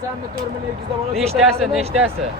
Sen bir 4 milyon 200 bana Nechtasi?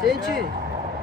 Senchi?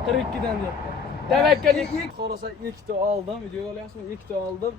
42'den yaptım. Demek ki ilk xolasa ilk de aldım, video olyapsın, ilk de aldım.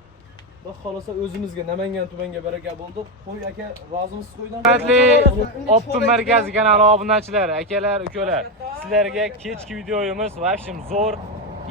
Bak xolasa özümüzge Namangan tumanga baraka bo'ldi. Qo'y aka, rozimisiz qo'ydan? Hurmatli Optim markazi kanali obunachilar, akalar, ukalar. Sizlarga kechki videoyimiz vashim zo'r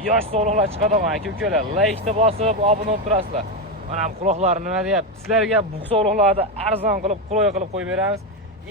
yosh soliqlar chiqadigan aka-ukalar. Like bosib, obuna bo'lib turasizlar. Mana bu quloqlar nima deyapti? Sizlarga bu soliqlarni arzon qilib, qulay qilib qo'yib beramiz.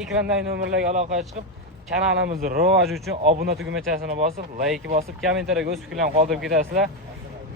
Ekrandagi nomerlarga aloqaga chiqib, kanalimizni rivoji uchun obuna tugmachasini bosib, like bosib, kommentariyaga o'z fikrlaringizni qoldirib ketasizlar.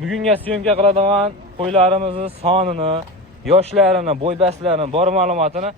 Bugunga syomka qiladigan qo'ylarimizni sonini, yoshlarini, bo'y-bastlarini, bor ma'lumotini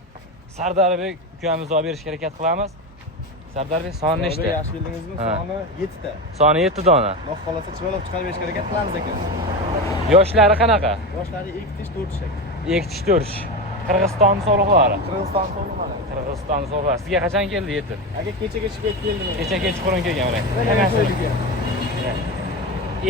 Sardarbek ukamizga olib berishga harakat qilamiz. Sardarbek soni nechta? Yaxshi bildingizmi? Soni 7 ta. Soni 7 dona. Xudo xolasa chiroyli chiqarib berishga harakat qilamiz aka. Yoshlari qanaqa? Yoshlari 2-4 shak. 2-4. Qirg'iziston soliqlari. Qirg'iziston to'g'ri. Qirg'iziston soliqlari. Sizga qachon keldi yetib? Aka kecha keldim. Kecha quron kelgan mana. Hammasi.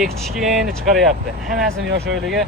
Ekchikini chiqaryapti. Hammasini yosh o'yliga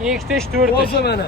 2-4. Qo'zi mana.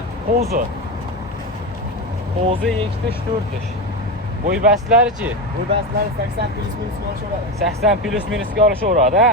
Qo'zi 2-4. Bo'y bastlarichi? Bo'y bastlari 80 plus minusga olishaveradi. 80 plus minusga olishaveradi, ha?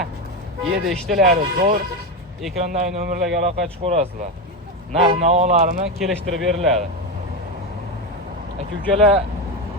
7 ishtilari zo'r. Ekrandagi nomerlarga aloqa chiqarasizlar. Narx-navolarini kelishtirib beriladi. Aka-ukalar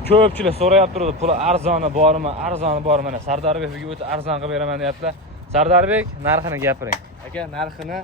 ko'pchilik so'rayap turadi, puli arzoni bormi, mana Sardarbekga o'ta arzon qilib beraman deyaptilar. Sardarbek narxini gapiring. Aka, narxini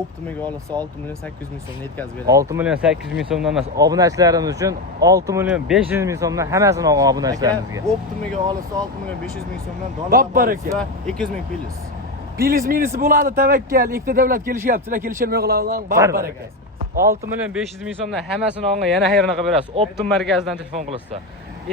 Optimaga olsa 6 million 800 ming so'mdan yetkazib beradi. 6 million 800 ming so'mdan emas, obunachilarimiz uchun 6 million 500 ming so'mdan hammasini olgan obunachilarimizga. Optimaga olsa 6 million 500 ming so'mdan dollar 200 ming plus. Plus minusi bo'ladi, tavakkal. Ikkita davlat kelishyapti, kelishilmay qoladilar. Baraka. 6 million 500 ming so'mdan hammasini olgan yana xayrni qilib berasiz. Optim markazidan telefon qilasizlar.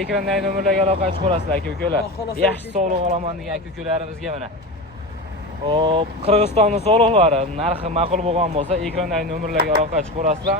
Ekrandagi nomerlarga aloqa chiqarasizlar aka-ukalar. Yaxshi sog'liq olaman degan aka-ukalarimizga mana. Hop, Qirg'izistonning soliqlari narxi ma'qul bo'lgan bo'lsa, ekrandagi nomerlarga aloqa chiqarasizlar.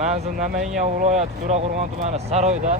Manzil Namangan viloyati To'raqo'rg'on tumani Saroyda.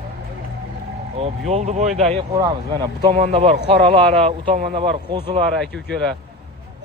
Hop, yo'lni bo'yidagi qo'ramiz. Mana bu tomonda bor qoralari, u tomonda bor qo'zilari aka-ukalar.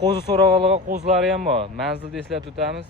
Qo'zi so'rag'aliga qo'zilari ham bor. Manzilda eslatib o'tamiz.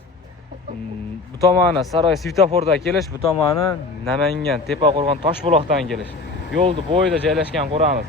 Bu tomoni Saroy svetofordan kelish, bu tomoni Namangan Tepaqo'rg'on Toshbuloqdan kelish. Yo'lni bo'yida joylashgan qo'ramiz.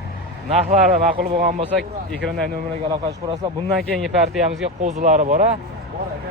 Narxlari ma'qul bo'lgan bo'lsa, ekrandagi nomerlarga aloqa chiqarasizlar. Bundan keyingi partiyamizga qo'zilari bor, ha?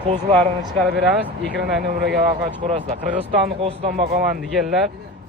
Qo'zilarini chiqarib beramiz. Ekrandagi nomerlarga aloqa chiqarasizlar. Qirg'izistonning qo'zidan boqaman deganlar,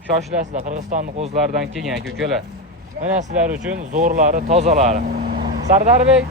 shoshilasizlar. Qirg'izistonning qo'zilaridan kelgan aka-ukalar. Mana sizlar uchun zo'rlari, tozalari. Sardarbek,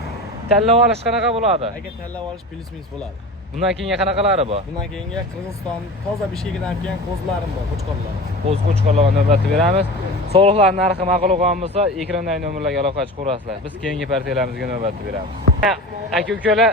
tanlab olish qanaqa bo'ladi? Aka, tanlab olish plus minus bo'ladi. Bundan keyingi qanaqalari bor? Bundan keyingi Qirg'iziston toza Bishkekidan kelgan qo'zilarim bor, qo'chqorlar. Qo'chqorlarga navbatni beramiz. Soliqlar narxi ma'qul bo'lgan bo'lsa, ekrandagi nomerlarga aloqa chiqarasizlar. Biz keyingi partiyalarimizga navbatni beramiz. Aka-ukalar,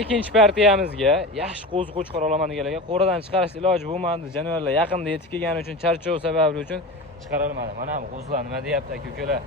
ikkinchi partiyamizga yaxshi qo'chqor olaman deganlarga qo'radan chiqarish iloji bo'lmadi. Jonivorlar yaqinda yetib kelgani uchun, charchov sababi uchun chiqara olmadi. Mana bu qo'zlar nima deyapti aka-ukalar?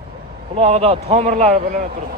Quloqida tomirlari bilinib turibdi.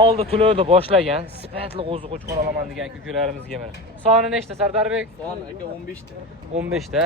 Oldi to'lovni boshlagan, sifatli qo'chqor olaman degan aka-ukalarimizga mana. Soni nechta Sardarbek? Soni aka 15 ta. 15 ta.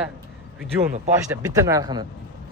Videoni boshida bitta narxini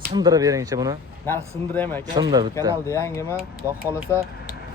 sindirib beringchi buni. Narx sindiraymi aka? Sindir bitta. Kanalda yangimi? Xudo xolasa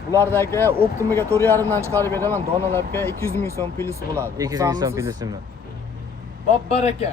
ulardagi Optimaga 4,5 dan chiqarib beraman. Donalarga 200 ming so'm plusi bo'ladi. 200 ming so'm plusimi? Bop baraka.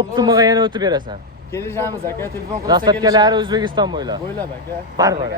Optimaga yana o'tib berasan. Kelishamiz aka, telefon qilsa Dastlabkilari O'zbekiston bo'ylab. Bo'ylab aka. Baribir.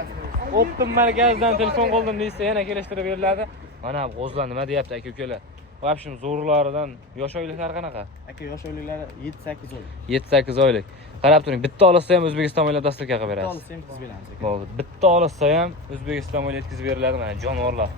Optim markazidan telefon qildim deysa yana kelishtirib beriladi. Mana bu qo'zlar nima deyapti aka-ukalar? Vobshim zo'rlaridan yosh oyliklar qanaqa? Aka, yosh oyliklari 7-8 oylik. 7-8 oylik. Qarab turing, bitta olsa ham O'zbekiston bo'ylab dastlabki qilib berasiz. Olsa ham yetkazib beramiz aka. Bo'ldi. Bitta olsa ham O'zbekiston bo'ylab yetkazib beriladi mana jonivorlar.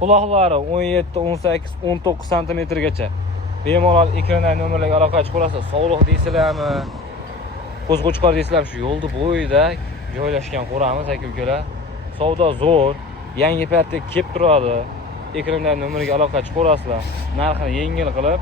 Quloqlari 17, 18, 19 santimetrgacha. Bemalol ekrandagi nomerlarga aloqa chiqarasiz. Sog'liq deysizlarmi? Qo'zg'ochqor deysizlar, shu yo'lni bo'yida joylashgan qo'ramiz aka-ukalar. Savdo zo'r, yangi partiya kelib turadi. Ekrandagi nomerga aloqa chiqarasizlar. Narxini yengil qilib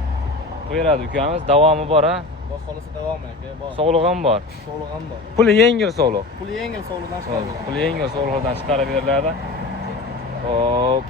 qo'yadi ukamiz. Davomi bor, ha? Xudo xolasa davomi aka, bor. Sog'liq ham bor. Sog'liq ham bor. Puli yengil sog'liq. Puli yengil sog'liqdan chiqarib beradi. Puli yengil sog'liqdan chiqarib beriladi. Hop,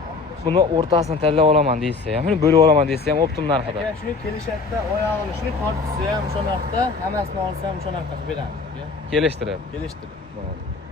buni o'rtasini tanlab olaman deysa ham, buni bo'lib olaman deysa ham optim narxida. Aka, shuni kelishadida oyog'ini, shuni tortsa ham o'sha narxda, hammasini olsa ham o'sha narxda qilib beramiz aka. Kelishtirib. Kelishtirib.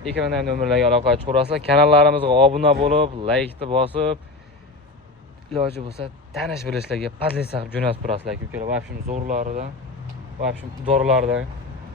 Ekrandagi nomerlarga aloqa chiqarasizlar. Kanallarimizga obuna bo'lib, like bosib, iloji bo'lsa tanish bilishlarga podlist qilib jo'natib turasizlar aka-ukalar. Vobshim zo'rlaridan, vobshim dorilardan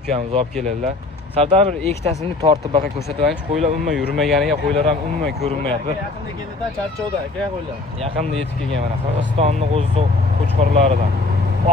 ukamiz olib keladilar. Sardar bir ikkitasini tortib baqa ko'rsataylik. Qo'ylar umuman yurmaganiga, qo'ylar ham umuman ko'rinmayapti. Yaqinda keldi-da, charchovda aka qo'ylar. Yaqinda yetib kelgan mana Qirg'izistonning o'zi qo'chqorlaridan.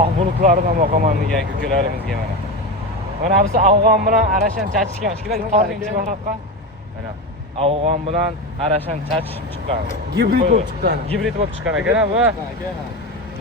Oq bulutlaridan boqaman degan ko'kalarimizga mana. Mana biz afg'on bilan arashan chachishgan shekilli qorninchi bahroqqa. Mana afg'on bilan arashan chachishib chiqqan. Gibrid bo'lib chiqqan. Gibrid bo'lib chiqqan ekan bu.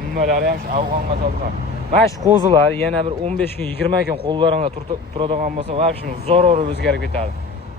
Nimalari ham shu afg'onga solgan. Mana shu qo'zilar yana bir 15 kun, 20 kun qo'llaringda turadigan bo'lsa, vobshim zarur o'zgarib ketadi.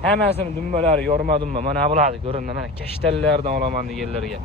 Hammasini dummalari yorma-dumma mana bularni ko'rinadi. Mana kashtallardan olaman deganlarga.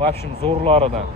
Vobshim zo'rlaridan.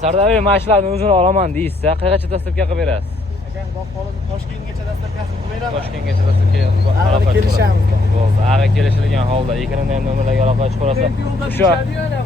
Sardar aka, mashlarni o'zini olaman deysiz, qayergacha dastavka qilib berasiz? Aka, xudo xolisi Toshkentgacha dastavkasini qilib beraman. Toshkentgacha dastavka. Aloqa kelishamiz. Bo'ldi. Aga kelishilgan holda ekranda ham nomerlarga aloqa qilib qo'yasiz. O'sha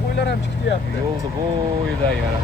qo'ylar ham chiqyapti. Yo'lda bo'yidagi mana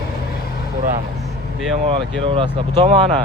ko'ramiz. Bemalol kelaverasizlar. Bu tomoni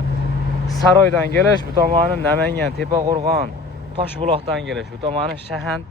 Saroydan kelish, bu tomoni Namangan, Tepaqo'rg'on, Toshbuloqdan kelish, bu tomoni Shahand,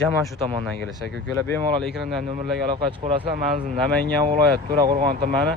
Jamashu tomondan kelish. Aka-ukalar bemalol ekrandan nomerlarga aloqa qilib qo'yasizlar. Manzil Namangan viloyat To'raqo'rg'on tumani.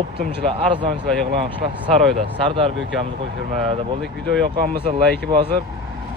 Optimchilar, arzonchilar yig'ilgan qishloq Saroyda. Sardar ukamiz qo'y firmalarida bo'ldik. Video yoqqan bo'lsa like bosib,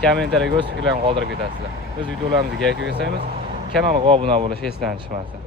kommentariyaga o'z fikrlaringizni qoldirib ketasizlar. Biz videolarimizni yakun yasaymiz. Kanalga obuna bo'lish esdan chiqmasin.